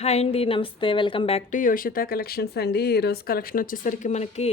Hi అండి, నమస్తే. Welcome back to యోషిత collections అండి. ఈరోజు కలెక్షన్ వచ్చేసరికి మనకి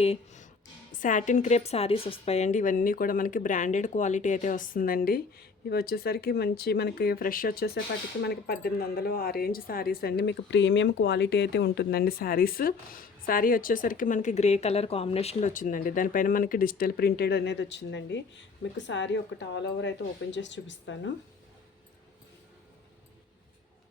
సాటిన్ క్రేప్ శారీస్ వస్తాయండి. ఇవన్నీ కూడా మనకి బ్రాండెడ్ క్వాలిటీ అయితే వస్తుందండి. ఇవి వచ్చేసరికి మనకి ఫ్రెష్ వచ్చేసేపటికి మనకి 1800 ఆ రేంజ్ శారీస్ అండి. మీకు ప్రీమియం క్వాలిటీ అయితే ఉంటుందండి శారీస్. శారీ వచ్చేసరికి మనకి గ్రే కలర్ కాంబినేషన్లో వచ్చిందండి. దానిపైన మనకి డిజిటల్ ప్రింటెడ్ అనేది వచ్చిందండి. మీకు శారీ ఒకటి ఆల్ ఓవర్ అయితే ఓపెన్ చేసి చూపిస్తాను.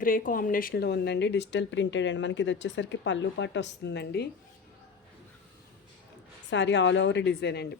గ్రే కాంబినేషన్లో ఉందండి, డిజిటల్ ప్రింటెడ్ అండి. మనకి ఇది వచ్చేసరికి పళ్ళు పాటు వస్తుందండి. సారీ ఆల్ ఓవర్ డిజైన్ అండి.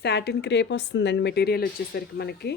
సాటిన్ క్రేప్ వస్తుందండి మెటీరియల్ వచ్చేసరికి మనకి.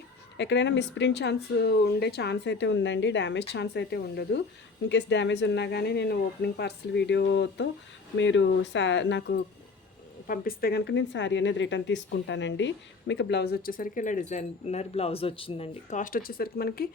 ఎక్కడైనా మిస్ప్రింట్ ఛాన్స్ ఉండే ఛాన్స్ అయితే ఉందండి, డ్యామేజ్ ఛాన్స్ అయితే ఉండదు. ఇన్కేస్ డ్యామేజ్ ఉన్నా కానీ నేను ఓపెనింగ్ పార్సల్ వీడియోతో మీరు నాకు పంపిస్తే కనుక నేను శారీ అనేది రిటర్న్ తీసుకుంటానండి. మీకు బ్లౌజ్ వచ్చేసరికి ఇలా డిజైనర్ బ్లౌజ్ వచ్చిందండి. కాస్ట్ వచ్చేసరికి మనకి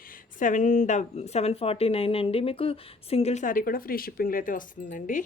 749 అండి. మీకు సింగిల్ శారీ కూడా ఫ్రీ షిప్పింగ్లో అయితే వస్తుందండి.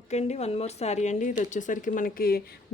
ఓకే అండి, వన్ మోర్ శారీ అండి. ఇది వచ్చేసరికి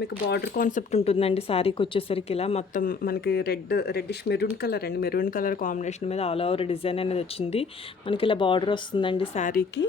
మీకు బార్డర్ కాన్సెప్ట్ ఉంటుందండి. శారీకి వచ్చేసరికి ఇలా మొత్తం మనకి రెడ్డిష్ మెరూన్ కలర్ అండి. మెరూన్ కలర్ కాంబినేషన్ మీద ఆల్ ఓవర్ డిజైన్ అనేది వచ్చింది. మనకి ఇలా బార్డర్ వస్తుందండి శారీకి.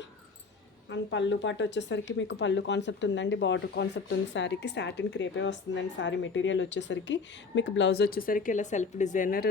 అండ్ పళ్ళు పాటు వచ్చేసరికి మీకు పళ్ళు కాన్సెప్ట్ ఉందండి, బార్డర్ కాన్సెప్ట్ ఉంది. శారీకి సాటిన్ క్రేపే వస్తుందండి. శారీ మెటీరియల్ వచ్చేసరికి మీకు బ్లౌజ్ వచ్చేసరికి ఇలా సెల్ఫ్ డిజైనర్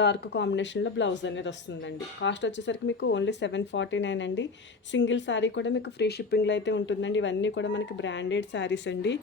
డార్క్ కాంబినేషన్లో బ్లౌజ్ అనేది వస్తుందండి. కాస్ట్ వచ్చేసరికి మీకు ఓన్లీ 749 అండి. సింగిల్ శారీ కూడా మీకు ఫ్రీ షిప్పింగ్లో అయితే ఉంటుందండి. ఇవన్నీ కూడా మనకి బ్రాండెడ్ శారీస్ అండి.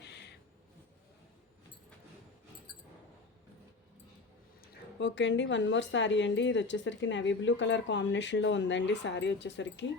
ఓకే అండి, వన్ మోర్ శారీ అండి. ఇది వచ్చేసరికి నేవీ బ్లూ కలర్ కాంబినేషన్లో ఉందండి. శారీ వచ్చేసరికి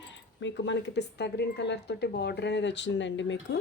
మనకి పిస్తా గ్రీన్ కలర్ తోటి బార్డర్ అనేది వచ్చిందండి. మీకు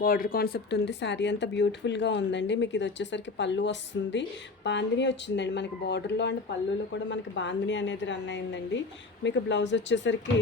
బార్డర్ కాన్సెప్ట్ ఉంది. శారీ అంతా బ్యూటిఫుల్గా ఉందండి. మీకు ఇది వచ్చేసరికి పళ్ళు వస్తుంది, బాందిని వచ్చిందండి. మనకి బార్డర్లో అండ్ పళ్ళులో కూడా మనకి బాందిని అనేది రన్ అయిందండి. మీకు బ్లౌజ్ వచ్చేసరికి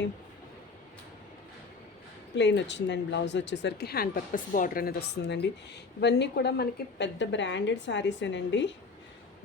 ప్లెయిన్ వచ్చిందండి. బ్లౌజ్ వచ్చేసరికి హ్యాండ్ పర్పస్ బార్డర్ అనేది వస్తుందండి. ఇవన్నీ కూడా మనకి పెద్ద బ్రాండెడ్ శారీసేనండి.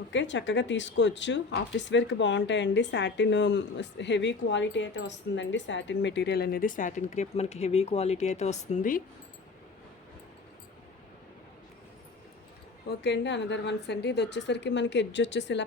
ఓకే, చక్కగా తీసుకోవచ్చు. ఆఫీస్ వేర్కి బాగుంటాయండి. సాటిన్ హెవీ క్వాలిటీ అయితే వస్తుందండి. సాటిన్ మెటీరియల్ అనేది సాటిన్ క్రేప్ మనకి హెవీ క్వాలిటీ అయితే వస్తుంది. ఓకే అండి, అనదర్ వన్స్ అండి. ఇది వచ్చేసరికి మనకి ఎడ్జ్ వచ్చేసి ఇలా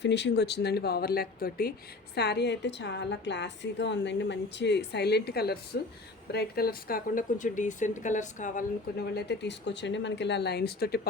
ఫినిషింగ్ వచ్చిందండి ఓవర్లాక్ తోటి. శారీ అయితే చాలా క్లాసీగా ఉందండి. మంచి సైలెంట్ కలర్స్, బ్రైట్ కలర్స్ కాకుండా కొంచెం డీసెంట్ కలర్స్ కావాలనుకునే వాళ్ళు అయితే తీసుకోవచ్చండి. మనకి ఇలా లైన్స్ తోటి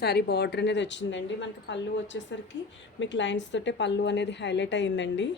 శారీ బార్డర్ అనేది వచ్చిందండి. మనకి పళ్ళు వచ్చేసరికి మీకు లైన్స్ తోటి పళ్ళు అనేది హైలైట్ అయిందండి.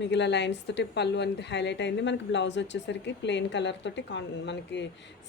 మీకు ఇలా లైన్స్ తోటి పళ్ళు అనేది హైలైట్ అయింది. మనకి బ్లౌజ్ వచ్చేసరికి ప్లెయిన్ కలర్ తోటి మనకి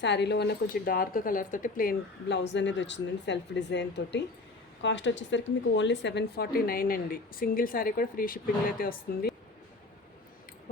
శారీలో ఉన్న కొంచెం డార్క్ కలర్ తోటి ప్లెయిన్ బ్లౌజ్ అనేది వచ్చిందండి, సెల్ఫ్ డిజైన్ తోటి. కాస్ట్ వచ్చేసరికి మీకు ఓన్లీ 749 అండి. సింగిల్ శారీ కూడా ఫ్రీ షిప్పింగ్ అయితే వస్తుంది.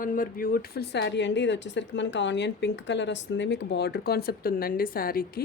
వన్ మోర్ బ్యూటిఫుల్ శారీ అండి. ఇది వచ్చేసరికి మనకు ఆనియన్ పింక్ కలర్ వస్తుంది. మీకు బార్డర్ కాన్సెప్ట్ ఉందండి శారీకి.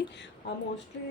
మోస్ట్లీ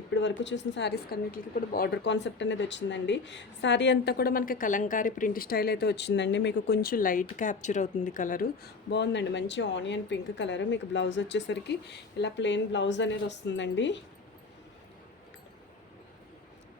ఇప్పటి వరకు చూసిన శారీస్ కన్నిటికి కూడా బార్డర్ కాన్సెప్ట్ అనేది వచ్చిందండి. శారీ అంతా కూడా మనకి కలంకారీ ప్రింట్ స్టైల్ అయితే వచ్చిందండి. మీకు కొంచెం లైట్ క్యాప్చర్ అవుతుంది కలరు. బాగుందండి, మంచి ఆనియన్ పింక్ కలర్. మీకు బ్లౌజ్ వచ్చేసరికి ఇలా ప్లెయిన్ బ్లౌజ్ అనేది వస్తుందండి.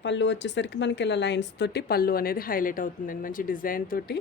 పళ్ళు వచ్చేసరికి మనకి ఇలా లైన్స్ తోటి పళ్ళు అనేది హైలైట్ అవుతుందండి. మంచి డిజైన్ తోటి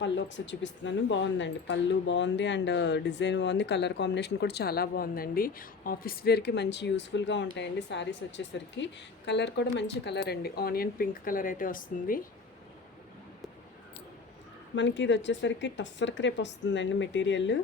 పళ్ళు ఒకసారి చూపిస్తున్నాను. బాగుందండి, పళ్ళు బాగుంది అండ్ డిజైన్ బాగుంది. కలర్ కాంబినేషన్ కూడా చాలా బాగుందండి. ఆఫీస్ వేర్కి మంచి యూస్ఫుల్గా ఉంటాయండి శారీస్ వచ్చేసరికి. కలర్ కూడా మంచి కలర్ అండి, ఆనియన్ పింక్ కలర్ అయితే వస్తుంది. మనకి ఇది వచ్చేసరికి టస్సర్ క్రేప్ వస్తుందండి మెటీరియల్.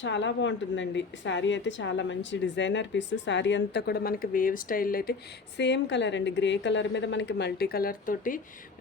చాలా బాగుంటుందండి శారీ అయితే. చాలా మంచి డిజైనర్ పీస్. శారీ అంతా కూడా మనకి వేవ్ స్టైల్లో అయితే సేమ్ కలర్ అండి, గ్రే కలర్ మీద మనకి మల్టీ కలర్ తోటి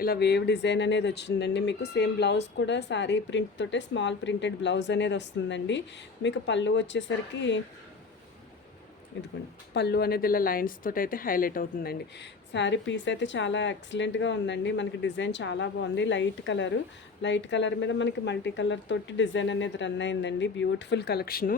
ఇలా వేవ్ డిజైన్ అనేది వచ్చిందండి. మీకు సేమ్ బ్లౌజ్ కూడా శారీ ప్రింట్ తోటి స్మాల్ ప్రింటెడ్ బ్లౌజ్ అనేది వస్తుందండి. మీకు పళ్ళు వచ్చేసరికి ఇదిగోండి, పళ్ళు అనేది ఇలా లైన్స్ తోటి అయితే హైలైట్ అవుతుందండి. శారీ పీస్ అయితే చాలా ఎక్సలెంట్గా ఉందండి. మనకి డిజైన్ చాలా బాగుంది. లైట్ కలర్ మీద మనకి మల్టీ కలర్ తోటి డిజైన్ అనేది రన్ అయిందండి. Beautiful collection.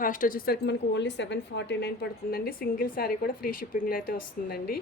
కాస్ట్ వచ్చేసరికి మనకు ఓన్లీ 749 పడుతుందండి. సింగిల్ శారీ కూడా ఫ్రీ షిప్పింగ్లో అయితే వస్తుందండి.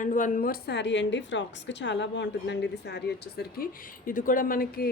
అండ్ వన్ మోర్ శారీ అండి. ఫ్రాక్స్కి చాలా బాగుంటుందండి ఇది. శారీ వచ్చేసరికి ఇది కూడా మనకి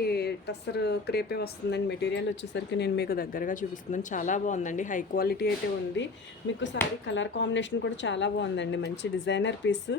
టస్సర్ క్రేపే వస్తుందండి. మెటీరియల్ వచ్చేసరికి నేను మీకు దగ్గరగా చూపిస్తున్నాను. చాలా బాగుందండి, హై క్వాలిటీ అయితే ఉంది. మీకు శారీ కలర్ కాంబినేషన్ కూడా చాలా బాగుందండి. మంచి డిజైనర్ పీస్.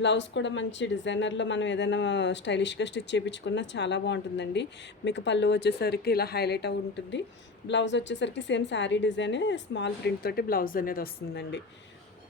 బ్లౌజ్ కూడా మంచి డిజైనర్లో మనం ఏదైనా స్టైలిష్గా స్టిచ్ చేయించుకున్నా చాలా బాగుంటుందండి. మీకు పళ్ళు వచ్చేసరికి ఇలా హైలైట్ అవి ఉంటుంది. బ్లౌజ్ వచ్చేసరికి same sari design small print తోటి బ్లౌజ్ అనేది వస్తుందండి.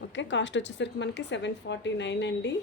ఓకే. కాస్ట్ వచ్చేసరికి మనకి 749 అండి.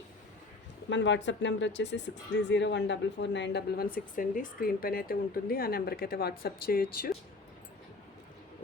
మన వాట్సాప్ నెంబర్ వచ్చేసి 6301449116 అండి. స్క్రీన్ పైన అయితే ఉంటుంది. ఆ నెంబర్కి అయితే వాట్సాప్ చేయొచ్చు.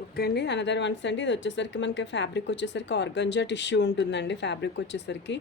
ఓకే అండి. అనదర్ వన్స్ అండి. ఇది వచ్చేసరికి మనకి ఫ్యాబ్రిక్ వచ్చేసరికి ఆర్గంజా టిష్యూ ఉంటుందండి. ఫ్యాబ్రిక్ వచ్చేసరికి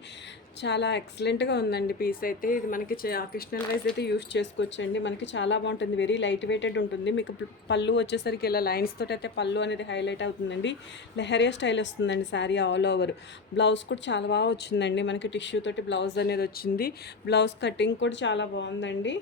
చాలా ఎక్సలెంట్గా ఉందండి పీస్ అయితే. ఇది మనకి అకేషనల్ వైజ్ అయితే యూస్ చేసుకోవచ్చండి. మనకి చాలా బాగుంటుంది. వెరీ లైట్ వెయిటెడ్ ఉంటుంది. మీకు పళ్ళు వచ్చేసరికి ఇలా లైన్స్ తోటి అయితే పళ్ళు అనేది హైలైట్ అవుతుందండి. లెహరియా స్టైల్ వస్తుందండి శారీ ఆల్ ఓవర్. బ్లౌజ్ కూడా చాలా బాగా వచ్చిందండి. మనకి టిష్యూ తోటి బ్లౌజ్ అనేది వచ్చింది. బ్లౌజ్ కటింగ్ కూడా చాలా బాగుందండి.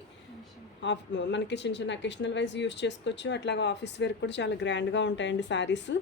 మనకి చిన్న చిన్న అకేషనల్ వైజ్ యూస్ చేసుకోవచ్చు. అట్లాగా ఆఫీస్ వేర్ కూడా చాలా గ్రాండ్గా ఉంటాయండి శారీస్.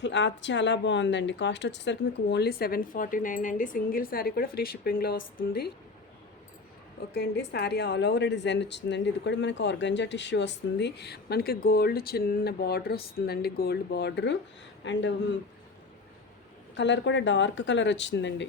క్లాత్ చాలా బాగుందండి. కాస్ట్ వచ్చేసరికి మీకు ఓన్లీ 749 అండి. సింగిల్ శారీ కూడా ఫ్రీ షిప్పింగ్లో వస్తుంది. ఓకే అండి. శారీ ఆల్ ఓవర్ డిజైన్ వచ్చిందండి. ఇది కూడా మనకి ఆర్గంజా టిష్యూ వస్తుంది. మనకి గోల్డ్ చిన్న బార్డర్ వస్తుందండి. గోల్డ్ బార్డరు అండ్ కలర్ కూడా డార్క్ కలర్ వచ్చిందండి.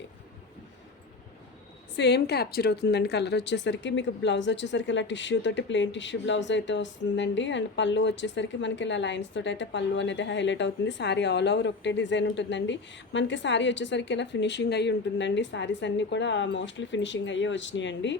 సేమ్ క్యాప్చర్ అవుతుందండి కలర్ వచ్చేసరికి. మీకు బ్లౌజ్ వచ్చేసరికి ఇలా టిష్యూ తోటి ప్లెయిన్ టిష్యూ బ్లౌజ్ అయితే వస్తుందండి. అండ్ పళ్ళు వచ్చేసరికి మనకి ఇలా లైన్స్ తోటి అయితే పళ్ళు అనేది హైలైట్ అవుతుంది. శారీ ఆల్ ఓవర్ ఒకటే డిజైన్ ఉంటుందండి. మనకి శారీ వచ్చేసరికి ఇలా ఫినిషింగ్ అయ్యి ఉంటుందండి. శారీస్ అన్నీ కూడా మోస్ట్లీ ఫినిషింగ్ అయ్యే వచ్చినాయండి.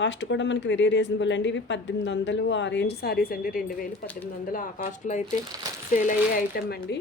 కాస్ట్ కూడా మనకి వెరీ రీజనబుల్ అండి. ఇవి 1800 ఆ రేంజ్ శారీస్ అండి. 2000 1800 ఆ కాస్ట్లో అయితే సేల్ అయ్యే ఐటమ్ అండి.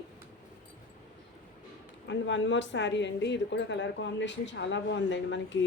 అండ్ వన్ మోర్ శారీ అండి. ఇది కూడా కలర్ కాంబినేషన్ చాలా బాగుందండి. మనకి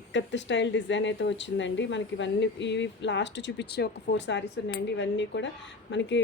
ఇక్కత్ స్టైల్ డిజైన్ అయితే వచ్చిందండి. మనకి ఇవన్నీ ఇవి లాస్ట్ చూపించే ఒక 4 శారీస్ ఉన్నాయండి. ఇవన్నీ కూడా మనకి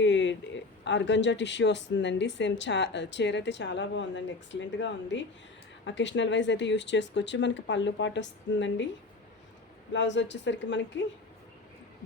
ఆర్గంజా టిష్యూ వస్తుందండి. సేమ్ చీర అయితే చాలా బాగుందండి. ఎక్సలెంట్గా ఉంది. అకేషనల్ వైజ్ అయితే యూస్ చేసుకోవచ్చు. మనకి పళ్ళు పాటు వస్తుందండి. బ్లౌజ్ వచ్చేసరికి మనకి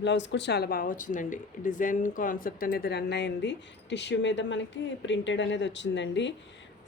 బ్లౌజ్ కూడా చాలా బాగా వచ్చిందండి. డిజైన్ కాన్సెప్ట్ అనేది రన్ అయింది. టిష్యూ మీద మనకి ప్రింటెడ్ అనేది వచ్చిందండి.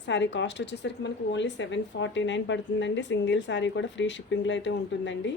శారీ కాస్ట్ వచ్చేసరికి మనకు ఓన్లీ 749 పడుతుందండి. సింగిల్ శారీ కూడా ఫ్రీ షిప్పింగ్లో అయితే ఉంటుందండి.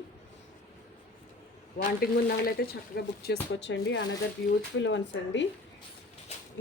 వాంటింగ్ ఉన్న వాళ్ళైతే చక్కగా బుక్ చేసుకోవచ్చండి. అనదర్ బ్యూటిఫుల్ వన్స్ అండి.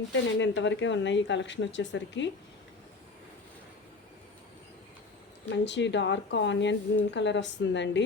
ఇంతేనండి, ఇంతవరకే ఉన్నాయి ఈ కలెక్షన్ వచ్చేసరికి. మంచి డార్క్ ఆనియన్ కలర్ వస్తుందండి.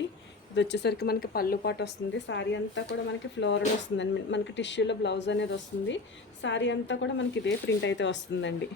ఇది వచ్చేసరికి మనకి పళ్ళు పాటు వస్తుంది. శారీ అంతా కూడా మనకి ఫ్లోరల్ వస్తుందండి. మనకి టిష్యూలో బ్లౌజ్ అనేది వస్తుంది. శారీ అంతా కూడా మనకి ఇదే ప్రింట్ అయితే వస్తుందండి.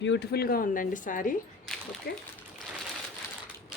బ్యూటిఫుల్గా ఉందండి శారీ. ఓకే,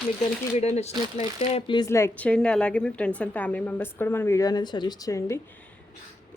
మీకు కనుక ఈ వీడియో నచ్చినట్లయితే ప్లీజ్ లైక్ చేయండి. అలాగే మీ ఫ్రెండ్స్ అండ్ ఫ్యామిలీ మెంబర్స్ కూడా మన వీడియో అనేది సజెస్ట్ చేయండి.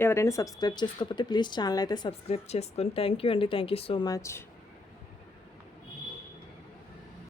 ఎవరైనా సబ్స్క్రైబ్ చేసుకోకపోతే ప్లీజ్ ఛానల్ అయితే సబ్స్క్రైబ్ చేసుకోండి. థ్యాంక్ యూ అండి. Thank you so much.